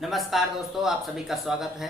नमस्कार दोस्तों, आप सभी का स्वागत है।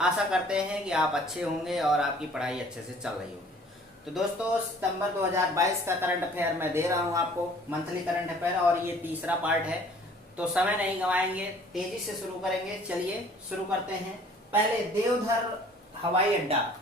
आशा करते हैं कि आप अच्छे होंगे और आपकी पढ़ाई अच्छे से चल रही होगी। तो दोस्तों, सितंबर 2022 का करंट अफेयर मैं दे रहा हूं आपको, मंथली करंट अफेयर, और ये तीसरा पार्ट है। तो समय नहीं गंवाएंगे, तेजी से शुरू करेंगे। चलिए शुरू करते हैं। पहले देवधर हवाई अड्डा।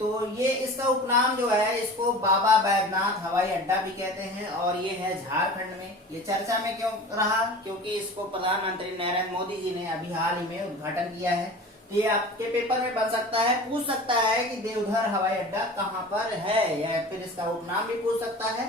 तो ये इसका उपनाम जो है, इसको बाबा बैद्यनाथ हवाई अड्डा भी कहते हैं और ये है झारखंड में। ये चर्चा में क्यों रहा? क्योंकि इसको प्रधानमंत्री नरेंद्र मोदी जी ने अभी हाल ही में उद्घाटन किया है। तो ये आपके पेपर में बन सकता है, पूछ सकता है कि देवधर हवाई अड्डा कहाँ पर है, या फिर इसका उपनाम भी पूछ सकता है।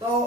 तो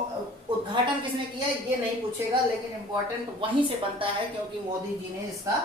उद्घाटन किसने किया ये नहीं पूछेगा, लेकिन इम्पोर्टेंट वहीं से बनता है क्योंकि मोदी जी ने इसका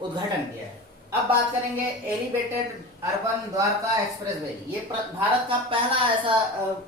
उद्घाटन किया है। अब बात करेंगे elevated urban Dwarka express way. ये भारत का पहला ऐसा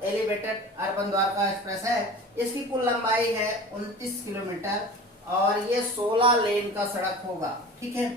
एलिवेटेड अर्बन द्वारका एक्सप्रेस है। इसकी कुल लंबाई है 29 किलोमीटर और ये 16 लेन का सड़क होगा, ठीक है।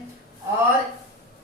और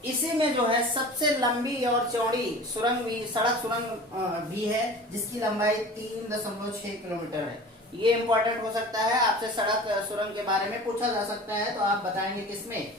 इसी में जो है सबसे लंबी और चौड़ी सड़क सुरंग भी है, जिसकी लंबाई 3.6 किलोमीटर है। ये इंपॉर्टेंट हो सकता है, आपसे सड़क सुरंग के बारे में पूछा जा सकता है, तो आप बताएंगे किसमें?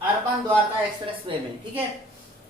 अर्बन द्वारका एक्सप्रेस वे में, ठीक है।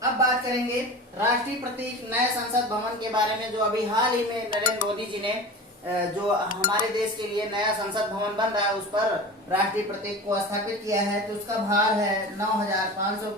अब बात करेंगे राष्ट्रीय प्रतीक नए संसद भवन के बारे में, जो अभी हाल ही में नरेंद्र मोदी जी ने जो हमारे देश के लिए नया संसद भवन बन रहा है उस पर राष्ट्रीय प्रतीक को स्थापित किया है। तो उसका भार है 9,500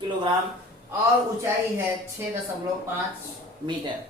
किलोग्राम और ऊंचाई है 6.5 मीटर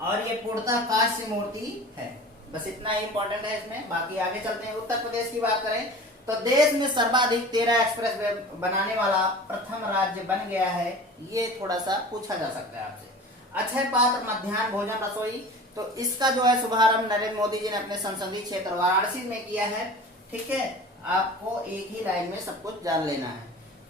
और ये पूर्णतः कांस्य मूर्ति है। बस इतना ही इंपॉर्टेंट है इसमें। बाकी आगे चलते हैं। उत्तर प्रदेश की बात करें तो देश में सर्वाधिक 13 एक्सप्रेस वे बनाने वाला प्रथम राज्य बन गया है। ये थोड़ा सा पूछा जा सकता है आपसे। अक्षय पात्र मध्याह्न भोजन रसोई, तो इसका जो है शुभारंभ नरेंद्र मोदी जी ने अपने संसदीय क्षेत्र वाराणसी में किया है, ठीक है। आपको एक ही लाइन में सब कुछ जान लेना है।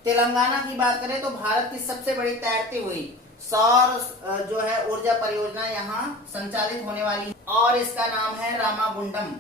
तेलंगाना की बात करें तो भारत की सबसे बड़ी तैरती हुई सौर जो है ऊर्जा परियोजना यहाँ संचालित होने वाली है और इसका नाम है Ramagundam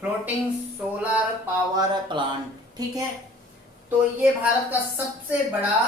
floating solar power plant, ठीक है। तो ये भारत का सबसे बड़ा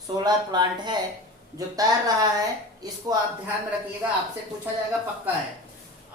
सोलर प्लांट है जो तैर रहा है। इसको आप ध्यान में रखिएगा, आपसे पूछा जाएगा, पक्का है।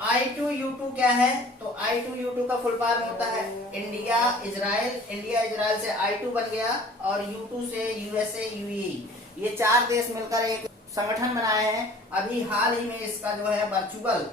I2U2 क्या है? तो I2U2 का फुल फॉर्म होता है इंडिया इजराइल। इंडिया इजराइल से I2 बन गया और U2 से USA UAE। ये 4 देश मिलकर एक संगठन बनाए हैं। अभी हाल ही में इसका जो है वर्चुअल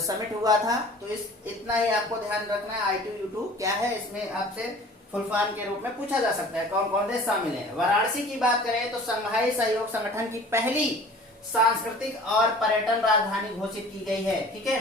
समिट हुआ था। तो इतना ही आपको ध्यान रखना है। I2U2 क्या है, इसमें आपसे फुल फॉर्म के रूप में पूछा जा सकता है कौन कौन देश शामिल हैं। वाराणसी की बात करें तो संघाई सहयोग संगठन की पहली सांस्कृतिक और पर्यटन राजधानी घोषित की गई है, ठीक है।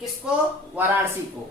किसको? वाराणसी को।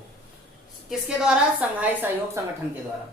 किसके द्वारा? संघाई सहयोग संगठन के द्वारा।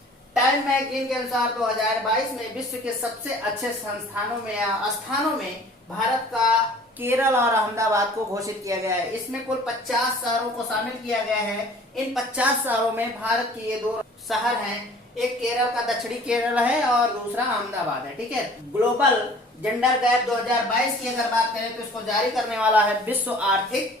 टाइम मैगजीन के अनुसार 2022 में विश्व के सबसे अच्छे संस्थानों में या स्थानों में भारत का केरल और अहमदाबाद को घोषित किया गया है। इसमें कुल 50 शहरों को शामिल किया गया है। इन 50 शहरों में भारत के ये 2 शहर हैं, एक केरल का दक्षिणी केरल है और दूसरा अहमदाबाद है, ठीक है। ग्लोबल जेंडर गैप 2022 की अगर बात करें तो इसको जारी करने वाला है विश्व आर्थिक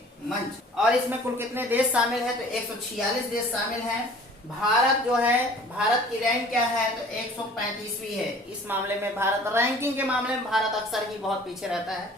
मंच और इसमें कुल कितने देश शामिल है? तो 146 देश शामिल हैं। भारत जो है, भारत की रैंक क्या है? तो 135वीं है। इस मामले में भारत, रैंकिंग के मामले में भारत अक्सर ही बहुत पीछे रहता है,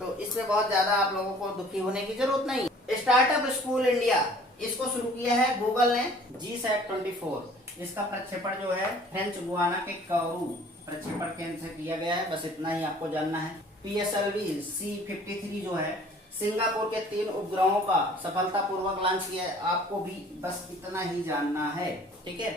तो इसमें बहुत ज्यादा आप लोगों को दुखी होने की जरूरत नहीं। स्टार्टअप स्कूल इंडिया, इसको शुरू किया है गूगल ने GSAT-24। इसका प्रक्षेपण जो है फ्रेंच गुआना के कौरू प्रक्षेपण केंद्र से किया गया है। बस इतना ही आपको जानना है। PSLV C-53 जो है सिंगापुर के 3 उपग्रहों का सफलतापूर्वक लॉन्च किया है। आपको भी बस इतना ही जानना है, ठीक है।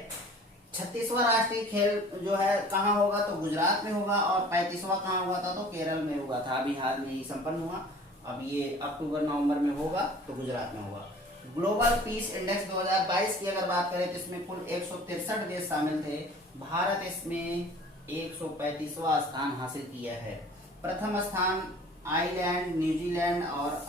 36वां राष्ट्रीय खेल जो है कहाँ होगा? तो गुजरात में होगा। और 35वां कहाँ हुआ था? तो केरल में हुआ था। अभी हाल में ही संपन्न हुआ। अब ये अक्टूबर नवंबर में होगा तो गुजरात में होगा। ग्लोबल पीस इंडेक्स 2022 की अगर बात करें तो इसमें कुल 163 देश शामिल थे। भारत इसमें 135वां स्थान हासिल किया है। प्रथम स्थान आइलैंड, न्यूजीलैंड और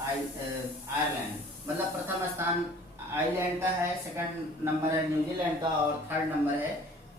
आयरलैंड, मतलब प्रथम स्थान आइलैंड का है, सेकंड नंबर है न्यूजीलैंड का और थर्ड नंबर है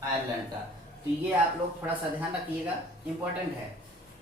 आयरलैंड का। तो ये आप लोग थोड़ा सा ध्यान रखिएगा, इंपॉर्टेंट है।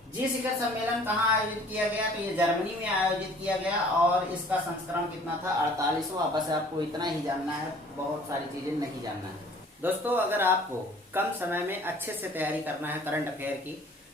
जी शिखर सम्मेलन कहाँ आयोजित किया गया? तो ये जर्मनी में आयोजित किया गया और इसका संस्करण कितना था? 48वां। बस आपको इतना ही जानना है, बहुत सारी चीजें नहीं जानना है। दोस्तों, अगर आपको कम समय में अच्छे से तैयारी करना है करंट अफेयर की,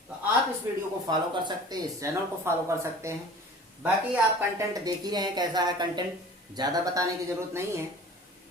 तो आप इस वीडियो को फॉलो कर सकते हैं, इस चैनल को फॉलो कर सकते हैं। बाकी आप कंटेंट देख ही रहे हैं कैसा है कंटेंट, ज्यादा बताने की जरूरत नहीं है,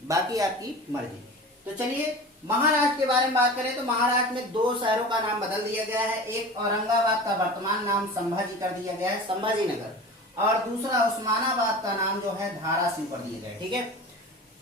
बाकी आपकी मर्जी। तो चलिए महाराष्ट्र के बारे में बात करें तो महाराष्ट्र में 2 शहरों का नाम बदल दिया गया है। एक औरंगाबाद का वर्तमान नाम संभाजी कर दिया गया है, संभाजी नगर, और दूसरा उस्मानाबाद का नाम जो है धाराशिव कर दिया गया है। ठीक है,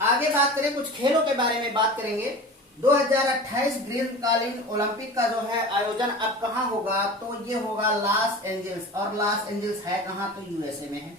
आगे बात करें कुछ खेलों के बारे में बात करेंगे। 2028 ग्रीष्मकालीन ओलंपिक का जो है आयोजन अब कहाँ होगा, तो ये होगा लॉस एंजल्स, और लॉस एंजल्स है कहाँ, तो यूएसए में है।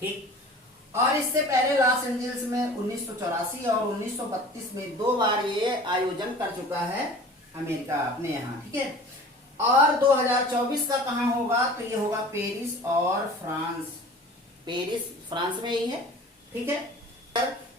ठीक, और इससे पहले लॉस एंजल्स में 1984 और 1932 में 2 बार ये आयोजन कर चुका है अमेरिका अपने यहाँ। ठीक है, और 2024 का कहाँ होगा, तो ये होगा पेरिस और फ्रांस, पेरिस फ्रांस में ही है। ठीक है,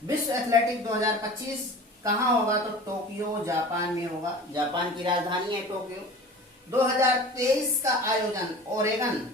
विश्व एथलेटिक 2025 कहाँ होगा, तो टोक्यो जापान में होगा, जापान की राजधानी है टोक्यो। 2023 का आयोजन ओरेगन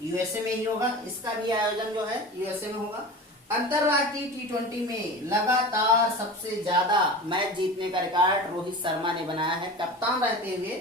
यूएसए में ही होगा, इसका भी आयोजन जो है यूएसए में होगा। अंतरराष्ट्रीय T20 में लगातार सबसे ज्यादा मैच जीतने का रिकॉर्ड रोहित शर्मा ने बनाया है कप्तान रहते हुए।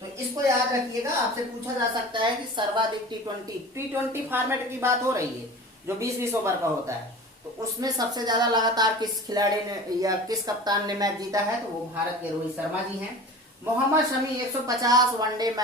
तो इसको याद रखिएगा, आपसे पूछा जा सकता है कि सर्वाधिक T20 फॉर्मेट की बात हो रही है जो 20-20 ओवर का होता है, तो उसमें सबसे ज्यादा लगातार किस खिलाड़ी ने या किस कप्तान ने मैच जीता है, तो वो भारत के रोहित शर्मा जी हैं। मोहम्मद शमी 150 वनडे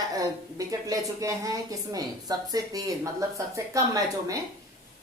विकेट ले चुके हैं, किसमें, सबसे तेज मतलब सबसे कम मैचों में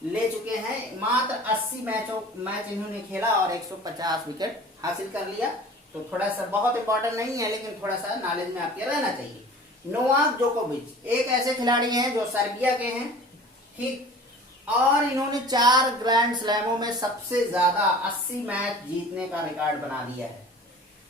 ले चुके हैं। मात्र 80 मैच इन्होंने खेला और 150 विकेट हासिल कर लिया। तो थोड़ा सा बहुत इंपॉर्टेंट नहीं है, लेकिन थोड़ा सा नॉलेज में आपके रहना चाहिए। नोवाक जोकोविच एक ऐसे खिलाड़ी हैं जो सर्बिया के हैं। ठीक, और इन्होंने 4 ग्रैंड स्लैमों में सबसे ज्यादा 80 मैच जीतने का रिकॉर्ड बना दिया है।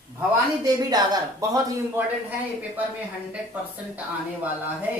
भवानी देवी डागर बहुत ही इंपॉर्टेंट है, ये पेपर में 100% आने वाला है।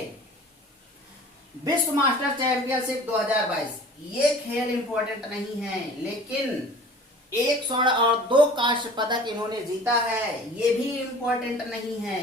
विश्व मास्टर चैंपियनशिप 2022 ये खेल इंपॉर्टेंट नहीं है, लेकिन 1 स्वर्ण और 2 कांस्य पदक इन्होंने जीता है, ये भी इंपॉर्टेंट नहीं है।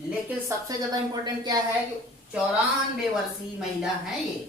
लेकिन सबसे ज्यादा इंपॉर्टेंट क्या है कि 94 वर्षीय महिला है ये।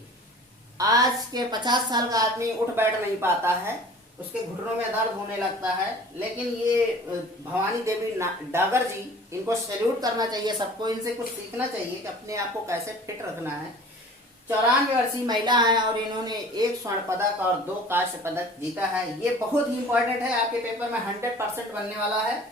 आज के 50 साल का आदमी उठ बैठ नहीं पाता है, उसके घुटनों में दर्द होने लगता है, लेकिन ये भवानी देवी डागर जी, इनको सैल्यूट करना चाहिए सबको, इनसे कुछ सीखना चाहिए कि अपने आप को कैसे फिट रखना है। 94 वर्षीय महिला है और इन्होंने 1 स्वर्ण पदक और 2 कांस्य पदक जीता है। ये बहुत ही इंपॉर्टेंट है, आपके पेपर में 100% बनने वाला है।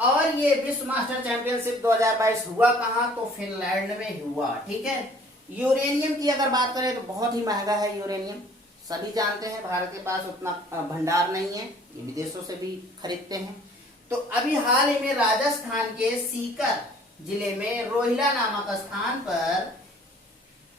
और ये विश्व मास्टर चैंपियनशिप 2022 हुआ कहाँ, तो फिनलैंड में हुआ। ठीक है, यूरेनियम की अगर बात करें तो बहुत ही महंगा है यूरेनियम, सभी जानते हैं। भारत के पास उतना भंडार नहीं है, ये विदेशों से भी खरीदते हैं। तो अभी हाल ही में राजस्थान के सीकर जिले में रोहिला नामक स्थान पर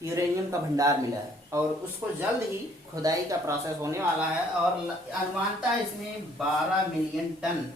यूरेनियम का भंडार मिला है और उसको जल्द ही खुदाई का प्रोसेस होने वाला है और अनुमानता इसमें 12 मिलियन टन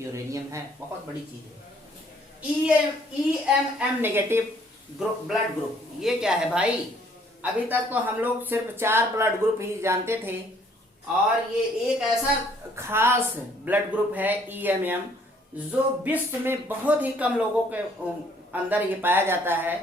यूरेनियम है, बहुत बड़ी चीज है। EMM नेगेटिव ब्लड ग्रुप, ये क्या है भाई? अभी तक तो हम लोग सिर्फ 4 ब्लड ग्रुप ही जानते थे, और ये एक ऐसा खास ब्लड ग्रुप है EMM जो विश्व में बहुत ही कम लोगों के अंदर ये पाया जाता है।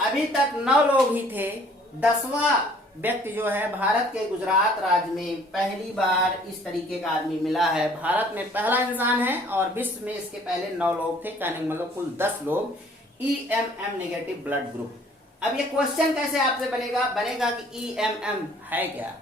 अभी तक 9 लोग ही थे, 10वां व्यक्ति जो है भारत के गुजरात राज्य में पहली बार इस तरीके का आदमी मिला है। भारत में पहला इंसान है और विश्व में इसके पहले 9 लोग थे, कहने मतलब कुल 10 लोग EMM नेगेटिव ब्लड ग्रुप। अब ये क्वेश्चन कैसे आपसे बनेगा कि EMM है क्या,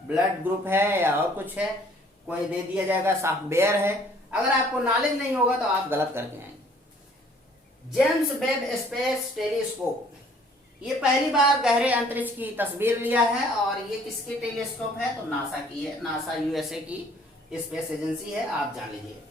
ब्लड ग्रुप है या और कुछ है, कोई दे दिया जाएगा सॉफ्टवेयर है। अगर आपको नॉलेज नहीं होगा तो आप गलत करके आएंगे। जेम्स वेब स्पेस टेलीस्कोप, ये पहली बार गहरे अंतरिक्ष की तस्वीर लिया है और ये किसकी टेलीस्कोप है, तो नासा की है। नासा यूएसए की स्पेस एजेंसी है, आप जान लीजिए।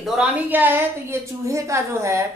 डोरामी क्या है, तो ये चूहे का जो है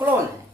क्लोन है,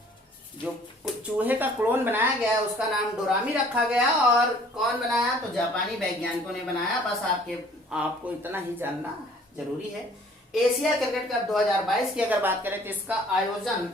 जो चूहे का क्लोन बनाया गया उसका नाम डोरामी रखा गया। और कौन बनाया, तो जापानी वैज्ञानिकों ने बनाया। बस आपको इतना ही जानना जरूरी है। एशिया क्रिकेट कप 2022 की अगर बात करें तो इसका आयोजन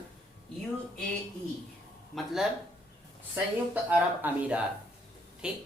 UAE मतलब संयुक्त अरब अमीरात। ठीक,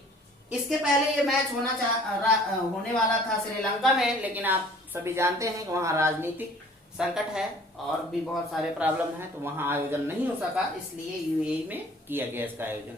इसके पहले ये मैच होने वाला था श्रीलंका में, लेकिन आप सभी जानते हैं कि वहां राजनीतिक संकट है और भी बहुत सारे प्रॉब्लम है, तो वहां आयोजन नहीं हो सका, इसलिए UAE में किया गया इसका आयोजन।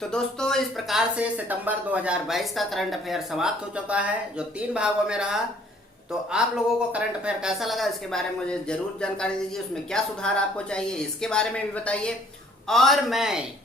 तो दोस्तों, इस प्रकार से सितंबर 2022 का करंट अफेयर समाप्त हो चुका है, जो 3 भागों में रहा। तो आप लोगों को करंट अफेयर कैसा लगा, इसके बारे में मुझे जरूर जानकारी दीजिए। उसमें क्या सुधार आपको चाहिए, इसके बारे में भी बताइए। और मैं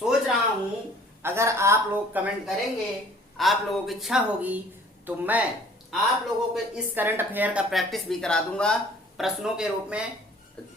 सोच रहा हूं, अगर आप लोग कमेंट करेंगे, आप लोगों की इच्छा होगी, तो मैं आप लोगों को इस करंट अफेयर का प्रैक्टिस भी करा दूंगा प्रश्नों के रूप में,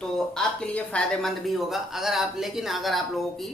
तो आपके लिए फायदेमंद भी होगा। लेकिन अगर आप लोगों की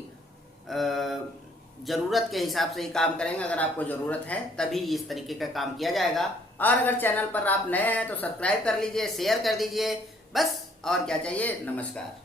जरूरत के हिसाब से ही काम करेंगे, अगर आपको जरूरत है तभी इस तरीके का काम किया जाएगा। और अगर चैनल पर आप नए हैं तो सब्सक्राइब कर लीजिए, शेयर कर दीजिए, बस और क्या चाहिए। नमस्कार।